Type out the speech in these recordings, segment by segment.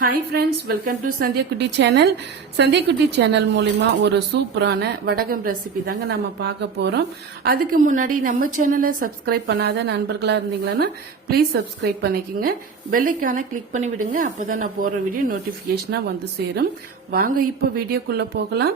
Hi friends, welcome to Sandhya குட்டி channel. Sandhya குட்டி channel மூலிமா ஒரு சூப்பரான வடகம் ரெசிபி தாங்க நம்ம பார்க்க போறோம். அதுக்கு முன்னாடி நம்ம சேனலை சப்ஸ்கிரைப் பண்ணாத நண்பர்களா இருந்தீங்கன்னா ப்ளீஸ் சப்ஸ்கிரைப் பண்ணிக்கோங்க. பெல்லைக்கான கிளிக் பண்ணி விடுங்க. அப்பதான் நான் போற வீடியோ நோட்டிபிகேஷனா வந்து சேரும். வாங்க இப்போ வீடியோக்குள்ள போகலாம்.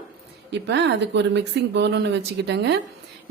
இப்போ அதுக்கு ஒரு மிக்சிங் பவுல் ஒன்று வச்சுக்கிட்டேங்க.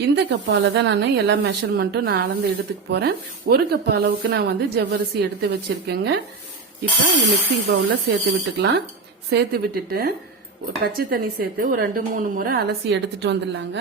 இந்த கப்பால தான் நான் எல்லா மெஷர்மெண்ட்டும் நான் அளந்து எடுத்துக்க போறேன். ஒரு கப் அளவுக்கு நான் வந்து ஜவ்வரிசி எடுத்து வச்சிருக்கேங்க. இப்போ இந்த மிக்சிங் பவுல்ல சேர்த்து விட்டுக்கலாம். சேர்த்து விட்டுட்டு பச்சை தண்ணி சேர்த்து ஒரு 2-3 முறை அலசி எடுத்துட்டு வந்துடலாங்க.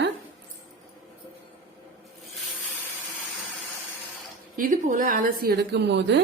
இது போல அலசி எடுக்கும் போது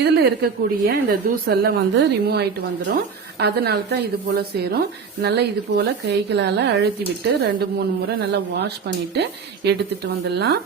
இதுல இருக்கக்கூடிய இந்த தூசெல்லாம் வந்து ரிமூவ் ஆயிட்டு வந்துடும். அதனால தான் இது போல சேரும். நல்லா இது போல கைகளால அழுத்தி விட்டு 2-3 முறை நல்லா வாஷ் பண்ணிட்டு எடுத்துட்டு வந்துடலாம்.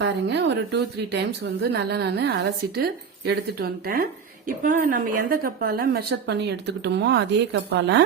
பாருங்க, ஒரு 2-3 டைம்ஸ் வந்து நல்லா நான் அலசிட்டு எடுத்துட்டு வந்துட்டேன். இப்போ நம்ம எந்த கப்பால மெஷர் பண்ணி எடுத்துக்கிட்டோமோ அதே கப்பால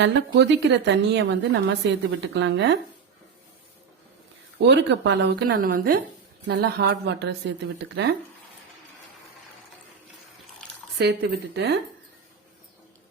நல்லா கொதிக்கிற தண்ணியை வந்து நம்ம சேர்த்து விட்டுக்கலாங்க. ஒரு கப் அளவுக்கு நான் வந்து நல்லா ஹாட் வாட்டரை சேர்த்து விட்டுக்கிறேன். சேர்த்து விட்டுட்டு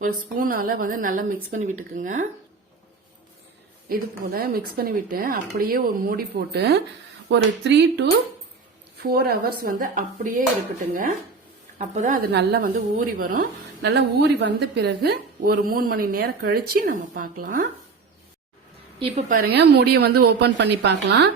ஒரு ஸ்பூனால வந்து நல்லா மிக்ஸ் பண்ணி விட்டுக்குங்க. இது போல மிக்ஸ் பண்ணி விட்டு அப்படியே ஒரு மூடி போட்டு ஒரு 3 to 4 hours வந்து அப்படியே இருக்கட்டுங்க. அப்பதான் அது நல்லா வந்து ஊறி வரும். நல்லா ஊறி வந்த பிறகு ஒரு 3 மணி நேரம் கழிச்சு நம்ம பார்க்கலாம். இப்ப பாருங்க, மூடியை வந்து ஓபன் பண்ணி பார்க்கலாம்.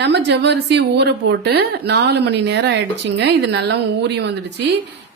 நம்ம ஜவ்வரிசி ஊற போட்டு 4 மணி நேரம் ஆயிடுச்சுங்க. இது நல்லா ஊறி வந்துடுச்சு.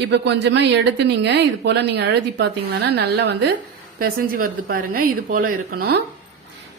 இப்ப கொஞ்சமா எடுத்து நீங்க இது போல நீங்க அழுதி பாத்தீங்கன்னா நல்லா வந்து பிசைஞ்சு வருது பாருங்க. இது போல இருக்கணும்.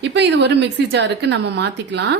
இப்ப இது ஒரு மிக்சி ஜாருக்கு நம்ம மாத்திக்கலாம்.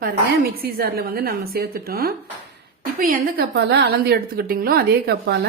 பாருங்க, மிக்சி ஜார்ல வந்து நம்ம சேர்த்துட்டோம். இப்ப எந்த கப்பால அளந்து எடுத்துக்கிட்டீங்களோ அதே கப்பால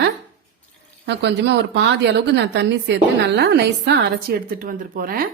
நான் கொஞ்சமா ஒரு பாதி அளவுக்கு நான் தண்ணி சேர்த்து நல்லா நைஸா அரைச்சி எடுத்துட்டு வந்துட்டு போறேன்.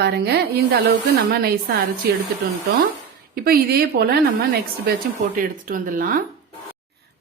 பாருங்க, இந்த அளவுக்கு நம்ம நைஸா அரைச்சி எடுத்துட்டு வந்துட்டோம். இப்ப இதே போல நம்ம நெக்ஸ்ட் பேட்சும் போட்டு எடுத்துட்டு வந்துடலாம்.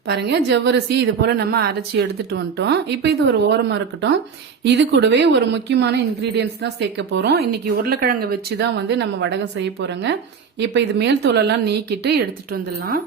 பாருங்க, ஜவ்வரிசி இது போல நம்ம அரைச்சி எடுத்துட்டு வந்துட்டோம். இப்ப இது ஒரு ஓரமா இருக்கட்டும். இது கூடவே ஒரு முக்கியமான இன்கிரீடியன்ஸ் தான் சேர்க்க போறோம். இன்னைக்கு உருளைக்கிழங்கு வச்சுதான் வந்து நம்ம வடகம் செய்ய போறோங்க. இப்ப இது மேல் தோலெல்லாம் நீக்கிட்டு எடுத்துட்டு வந்துடலாம்.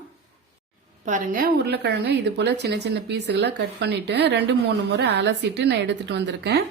பாருங்க, உருளைக்கிழங்கு இது போல சின்ன சின்ன பீஸுகளா கட் பண்ணிட்டு 2-3 முறை அலசிட்டு நான் எடுத்துட்டு வந்திருக்கேன்.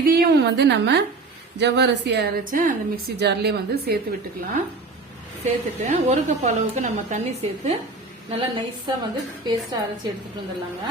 இதையும் வந்து நம்ம ஜவ்வரிசி அரைச்ச அந்த மிக்சி ஜார்லயே வந்து சேர்த்து விட்டுக்கலாம். சேர்த்துட்டு ஒரு கப் அளவுக்கு நம்ம தண்ணி சேர்த்து நல்லா நைஸா வந்து பேஸ்டா அரைச்சி எடுத்துட்டு வந்துடலாங்க.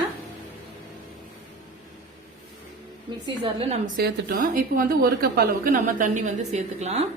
மிக்சி ஜார்ல நம்ம சேர்த்துட்டோம். இப்போ வந்து ஒரு கப் அளவுக்கு நம்ம தண்ணி வந்து சேர்த்துக்கலாம்.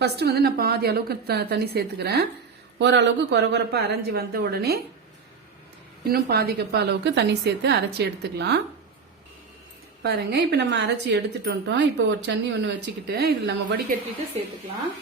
ஃபர்ஸ்ட் வந்து நான் பாதி அளவுக்கு தண்ணி சேர்த்துக்கிறேன். ஓரளவுக்கு கொரகொரப்பா அரைஞ்சி வந்த உடனே இன்னும் பாதி கப் அளவுக்கு தண்ணி சேர்த்து அரைச்சி எடுத்துக்கலாம். பாருங்க, இப்ப நம்ம அரைச்சி எடுத்துட்டு வந்துட்டோம். இப்போ ஒரு சன்னி ஒண்ணு வச்சுக்கிட்டு இதுல நம்ம வடிகட்டிட்டு சேர்த்துக்கலாம்.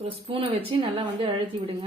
ஒரு ஸ்பூனை வச்சு நல்லா வந்து அழுத்தி விடுங்க.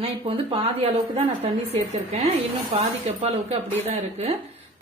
நான் இப்போ வந்து பாதி அளவுக்கு தான் நான் தண்ணி சேர்த்திருக்கேன். இன்னும் பாதி கப் அளவுக்கு அப்படியே தான் இருக்கு.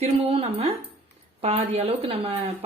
திரும்பவும் நம்ம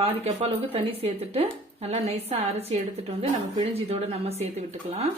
பாதி கப் அளவுக்கு தண்ணி சேர்த்துட்டு நல்லா நைஸா அரைச்சி எடுத்துட்டு வந்து நம்ம பிழிஞ்சு இதோட நம்ம சேர்த்து விட்டுக்கலாம்.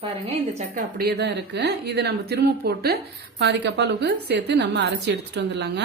பாருங்க, இந்த சக்கை அப்படியே தான் இருக்கு. இது நம்ம திரும்ப போட்டு பாதி கப் அளவுக்கு சேர்த்து நம்ம அரைச்சி எடுத்துட்டு வந்துடலாங்க.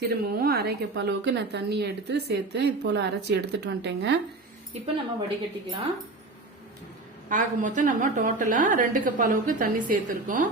திரும்பவும் அரை கப் அளவுக்கு நான் தண்ணி எடுத்து சேர்த்து இது போல அரைச்சி எடுத்துட்டு வந்துட்டேங்க. இப்ப நம்ம வடிகட்டிக்கலாம். ஆக மொத்தம் நம்ம டோட்டலா 2 கப் அளவுக்கு தண்ணி சேர்த்திருக்கோம்.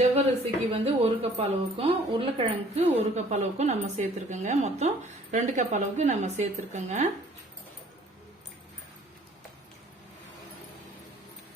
ஜவ்வரிசிக்கு வந்து 1 கப் அளவுக்கும் உருளைக்கிழங்குக்கு 1 கப் அளவுக்கும் நம்ம சேர்த்திருக்கோங்க. மொத்தம் 2 கப் அளவுக்கு நம்ம சேர்த்திருக்கோங்க.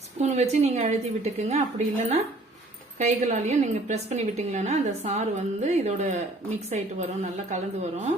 ஸ்பூன் வச்சு நீங்க அழுத்தி விட்டுக்குங்க. அப்படி இல்லைன்னா கைகளாலையும் நீங்க பிரஸ் பண்ணி விட்டீங்கன்னா அந்த சாறு வந்து இதோட மிக்ஸ் ஆயிட்டு வரும், நல்லா கலந்து வரும்.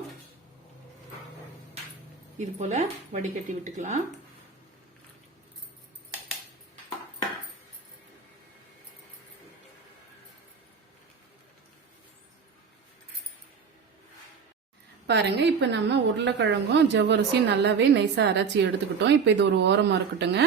இது போல வடிகட்டி விட்டுக்கலாம். பாருங்க, இப்ப நம்ம உருளைக்கிழங்கும் ஜவ்வரிசியும் நல்லாவே நைஸா அரைச்சி எடுத்துக்கிட்டோம். இப்ப இது ஒரு ஓரமா இருக்கட்டுங்க.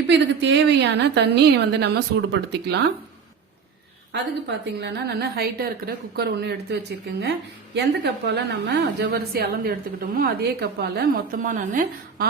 இப்ப இதுக்கு தேவையான தண்ணி வந்து நம்ம சூடுபடுத்திக்கலாம். அதுக்கு பாத்தீங்கன்னா நான் ஹைட்டா இருக்கிற குக்கர் ஒண்ணு எடுத்து வச்சிருக்கேங்க. எந்த கப்பால நம்ம ஜவ்வரிசி அளந்து எடுத்துக்கிட்டோமோ அதே கப்பால மொத்தமா நான்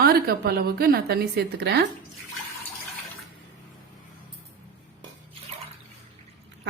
6 கப் அளவுக்கு நான் தண்ணி சேர்த்துக்கிறேன்.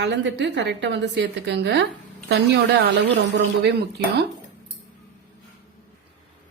அளந்துட்டு கரெக்டா வந்து சேர்த்துக்கங்க. தண்ணியோட அளவு ரொம்பவே முக்கியம்.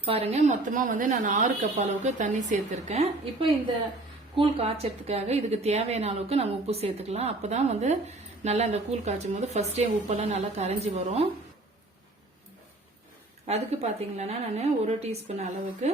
பாருங்க மொத்தமா வந்து நான் 6 கப் அளவுக்கு தண்ணி சேர்த்திருக்கேன். இப்போ இந்த கூழ் காய்ச்சறதுக்காக இதுக்கு தேவையான அளவுக்கு நம்ம உப்பு சேர்த்துக்கலாம். அப்பதான் வந்து நல்லா இந்த கூழ் காய்ச்சும் போது ஃபர்ஸ்டே உப்பெல்லாம் நல்லா கரைஞ்சி வரும். அதுக்கு பாத்தீங்கன்னா நான் 1 டீஸ்பூன் அளவுக்கு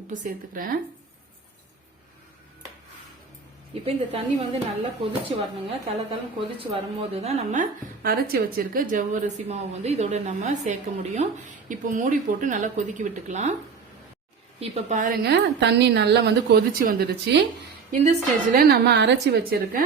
உப்பு சேர்த்துக்கிறேன். இப்ப இந்த தண்ணி வந்து நல்லா கொதிச்சு வரணுங்க. தலை கொதிச்சு வரும்போது தான் நம்ம அரைச்சி வச்சிருக்க ஜவ்வரிசி மாவு வந்து இதோட நம்ம சேர்க்க முடியும். இப்போ மூடி போட்டு நல்லா கொதிக்க விட்டுக்கலாம். இப்ப பாருங்க தண்ணி நல்லா வந்து கொதிச்சு வந்துருச்சு. இந்த ஸ்டேஜ்ல நம்ம அரைச்சி வச்சிருக்க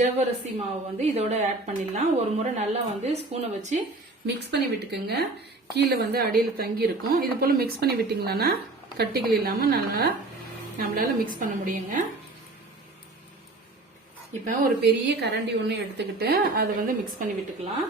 ஜவ்வரிசி மாவு வந்து இதோட ஆட் பண்ணிடலாம். ஒரு முறை நல்லா வந்து ஸ்பூனை வச்சு மிக்ஸ் பண்ணி விட்டுக்குங்க. கீழே வந்து அடியில தங்கி இருக்கும். இது போல மிக்ஸ் பண்ணி விட்டீங்கன்னா கட்டிகள் இல்லாம நல்லா நம்மளால மிக்ஸ் பண்ண முடியுங்க. இப்ப ஒரு பெரிய கரண்டி ஒண்ணு எடுத்துக்கிட்டு அதை வந்து மிக்ஸ் பண்ணி விட்டுக்கலாம்.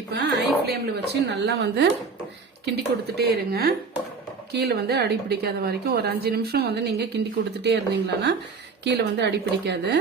இப்ப ஹை ஃப்ளேம்ல வச்சு நல்லா வந்து கிண்டி கொடுத்துட்டே இருங்க. கீழே வந்து அடி பிடிக்காத வரைக்கும் ஒரு 5 நிமிஷம் வந்து நீங்க கிண்டி கொடுத்துட்டே இருந்தீங்கன்னா கீழே வந்து அடி பிடிக்காது.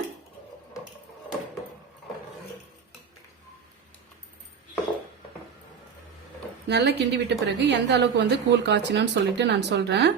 நல்லா கிண்டி விட்ட பிறகு எந்த அளவுக்கு வந்து கூழ் காய்ச்சணும்னு சொல்லிட்டு நான் சொல்றேன்.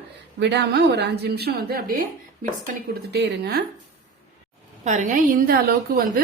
விடாம ஒரு 5 நிமிஷம் வந்து அப்படியே மிக்ஸ் பண்ணி கொடுத்துட்டே இருங்க. பாருங்க இந்த அளவுக்கு வந்து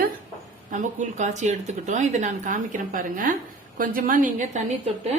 நம்ம கூழ் காய்ச்சி எடுத்துக்கிட்டோம். இதை நான் காமிக்கிறேன் பாருங்க. கொஞ்சமா நீங்க தண்ணி தொட்டு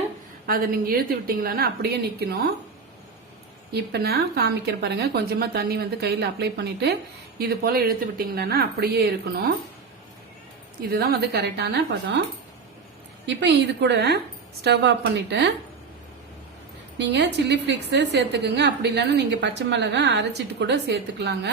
அதை நீங்க இழுத்து விட்டீங்களா அப்படியே நிக்கணும். இப்ப நான் காமிக்கிறேன் பாருங்க. கொஞ்சமா தண்ணி வந்து கையில அப்ளை பண்ணிட்டு இது போல இழுத்து விட்டீங்களா அப்படியே இருக்கணும். இதுதான் வந்து கரெக்டான பதம். இப்ப இது கூட ஸ்டவ் ஆஃப் பண்ணிட்டு நீங்க சில்லி ஃபிளேக்ஸ் சேர்த்துக்குங்க. அப்படி இல்லைன்னா நீங்க பச்சை மிளகாய் அரைச்சிட்டு கூட சேர்த்துக்கலாங்க.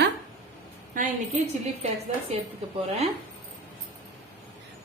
நான் இன்னைக்கு சில்லி ஃபிளேக்ஸ் தான் சேர்த்துக்க போறேன்.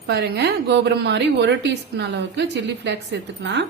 பாருங்க கோபுரம் மாதிரி 1 டீஸ்பூன் அளவுக்கு சில்லி ஃபிளேக்ஸ் சேர்த்துக்கலாம்.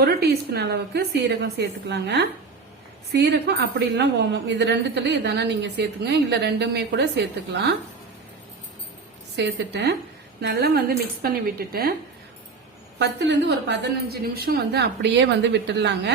1 டீஸ்பூன் அளவுக்கு சீரகம் சேர்த்துக்கலாங்க. சீரகம் அப்படி இல்லைன்னா ஓமம் இது ரெண்டுத்துல எதானா நீங்க சேர்த்துங்க. இல்ல ரெண்டுமே கூட சேர்த்துக்கலாம். சேர்த்துட்டு நல்லா வந்து மிக்ஸ் பண்ணி விட்டுட்டு 10ல இருந்து ஒரு 15 நிமிஷம் வந்து அப்படியே வந்து விட்டுடலாங்க.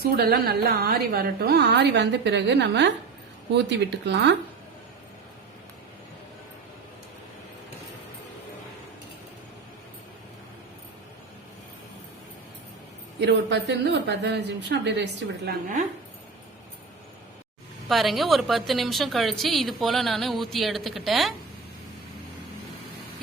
சூடெல்லாம் நல்லா ஆறி வரட்டும். ஆறி வந்த பிறகு நம்ம ஊத்தி விட்டுக்கலாம். ஒரு 10ல இருந்து ஒரு 15 நிமிஷம் அப்படியே ரெஸ்ட் விடலாங்க. பாருங்க ஒரு 10 நிமிஷம் கழிச்சு இது போல நான் ஊத்தி எடுத்துக்கிட்டேன்.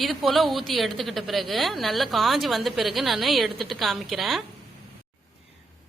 இது போல ஊத்தி எடுத்துக்கிட்ட பிறகு நல்லா காஞ்சி வந்த பிறகு நான் எடுத்துட்டு காமிக்கிறேன்.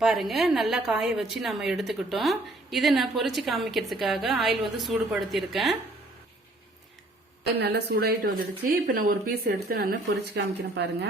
பாருங்க நல்லா காய வச்சு நம்ம எடுத்துக்கிட்டோம். இதை நான் பொரிச்சு காமிக்கிறதுக்காக ஆயில் வந்து சூடுபடுத்தி இருக்கேன். நல்லா சூடாயிட்டு வந்துடுச்சு. இப்ப நான் ஒரு பீஸ் எடுத்து நான் பொரிச்சு காமிக்கிறேன் பாருங்க.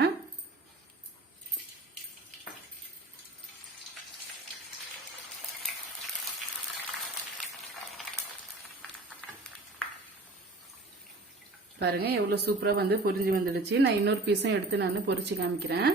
பாருங்க எவ்வளவு சூப்பரா வந்து பொரிஞ்சு வந்துடுச்சு. நான் இன்னொரு பீஸும் எடுத்து நான் பொரிச்சு காமிக்கிறேன்.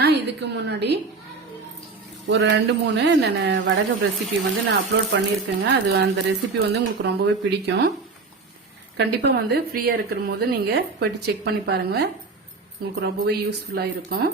நான் இதுக்கு முன்னாடி ஒரு 2-3 நான் வடகம் ரெசிபி வந்து நான் அப்லோட் பண்ணியிருக்கேங்க. அது அந்த ரெசிபி வந்து உங்களுக்கு ரொம்பவே பிடிக்கும். கண்டிப்பா வந்து ஃப்ரீயா இருக்கிற போது நீங்க போயிட்டு செக் பண்ணி பாருங்க. உங்களுக்கு ரொம்பவே யூஸ்ஃபுல்லா இருக்கும்.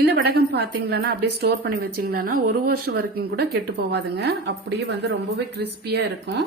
இந்த வடகம் பாத்தீங்கன்னா அப்படியே ஸ்டோர் பண்ணி வச்சீங்கன்னா 1 வருஷம் வரைக்கும் கூட கெட்டு போவாதுங்க. அப்படியே வந்து ரொம்பவே கிறிஸ்பியா இருக்கும்.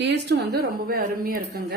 டேஸ்டும் வந்து ரொம்பவே அருமையா இருக்குங்க.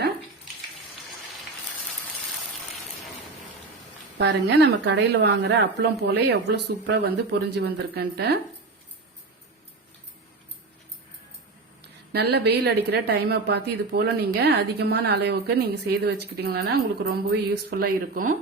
பாருங்க நம்ம கடையில வாங்குற அப்பளம் போல எவ்வளவு சூப்பரா வந்து பொரிஞ்சு வந்திருக்குன்ட்டு. நல்ல வெயில் அடிக்கிற டைமை பார்த்து இது போல நீங்க அதிகமான அளவுக்கு நீங்க செய்து வச்சுக்கிட்டீங்கன்னா உங்களுக்கு ரொம்பவே யூஸ்ஃபுல்லா இருக்கும்.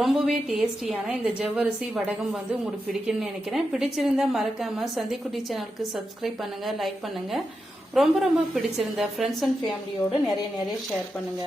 ரொம்பவே டேஸ்டியான இந்த ஜவ்வரிசி வடகம் வந்து உங்களுக்கு பிடிக்கும்னு நினைக்கிறேன். பிடிச்சிருந்தா மறக்காம சந்திக்குட்டி சேனலுக்கு சப்ஸ்கிரைப் பண்ணுங்க, லைக் பண்ணுங்க. ரொம்ப பிடிச்சிருந்தா ஃப்ரெண்ட்ஸ் அண்ட் ஃபேமிலியோட நிறைய ஷேர் பண்ணுங்க.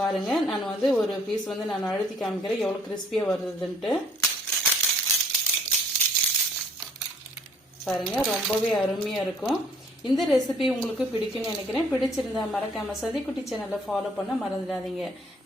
பாருங்க நான் வந்து ஒரு பீஸ் வந்து நான் அழுத்தி காமிக்கிறேன் எவ்வளவு கிறிஸ்பியா வருதுன்ட்டு. பாருங்க ரொம்பவே அருமையா இருக்கும். இந்த ரெசிபி உங்களுக்கு பிடிக்கும்னு நினைக்கிறேன். பிடிச்சிருந்தா மறக்காம சதிக்குட்டி சேனலை ஃபாலோ பண்ண மறந்துடாதீங்க.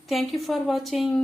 தேங்க்யூ ஃபார் வாட்சிங்.